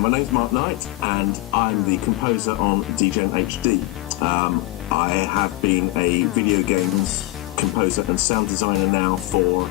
my name's Mark Knight, and I'm the composer on Degen HD. I have been a video games composer and sound designer now for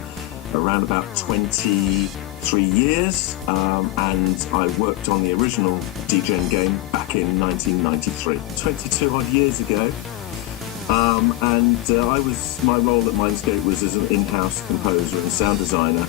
around about 23 years, and I worked on the original Degen game back in 1993, 22 odd years ago. My role at Mindscape was as an in-house composer and sound designer,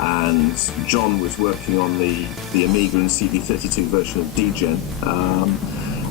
and John was working on the Amiga and CD32 version of Degen,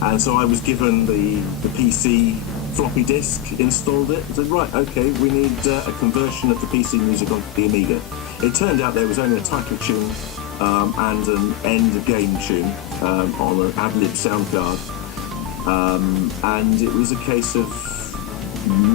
and so I was given the PC floppy disk, installed it, and said, right, okay, we need a conversion of the PC music onto the Amiga. It turned out there was only a title tune and an end game tune on an ad-lib sound card. And it was a case of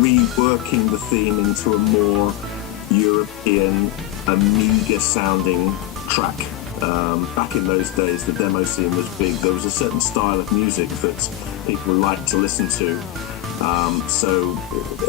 reworking the theme into a more European Amiga sounding track. Back in those days, the demo scene was big. There was a certain style of music that people liked to listen to. So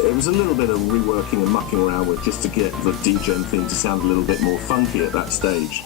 it was a little bit of reworking and mucking around with just to get the Degen theme to sound a little bit more funky at that stage.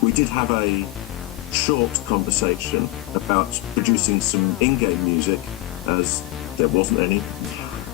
We did have a short conversation about producing some in-game music, as there wasn't any,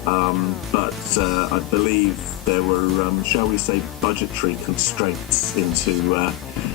but I believe there were, shall we say, budgetary constraints into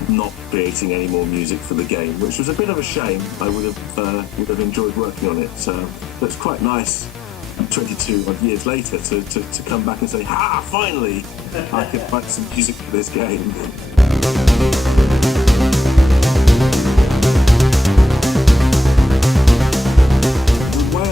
not creating any more music for the game, which was a bit of a shame. I would have enjoyed working on it, but it's quite nice 22 odd years later to come back and say, ha, finally I could write some music for this game.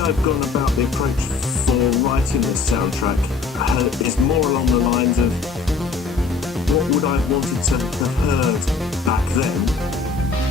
I've gone about the approach for writing this soundtrack is more along the lines of what would I have wanted to have heard back then,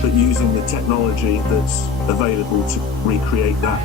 but using the technology that's available to recreate that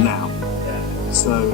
now. So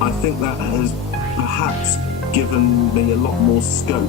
I think that has perhaps given me a lot more scope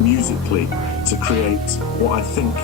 musically to create what I think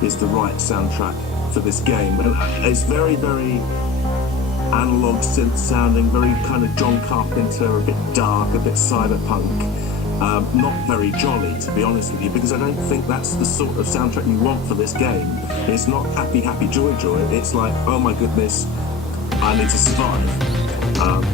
is the right soundtrack for this game. And it's very, very analog synth sounding, very kind of John Carpenter, a bit dark, a bit cyberpunk, not very jolly, to be honest with you, because I don't think that's the sort of soundtrack you want for this game. It's not happy, happy, joy, joy. It's like, oh my goodness, I need to survive,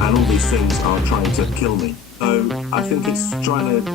and all these things are trying to kill me. So I think it's trying to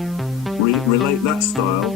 relate that style,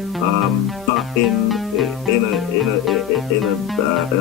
but in an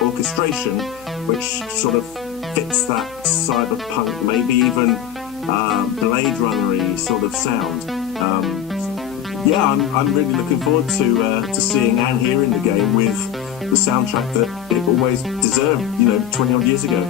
orchestration which sort of fits that cyberpunk, maybe even Blade Runner-y sort of sound. I'm really looking forward to seeing and hearing the game with the soundtrack that it always deserved, 20 odd years ago.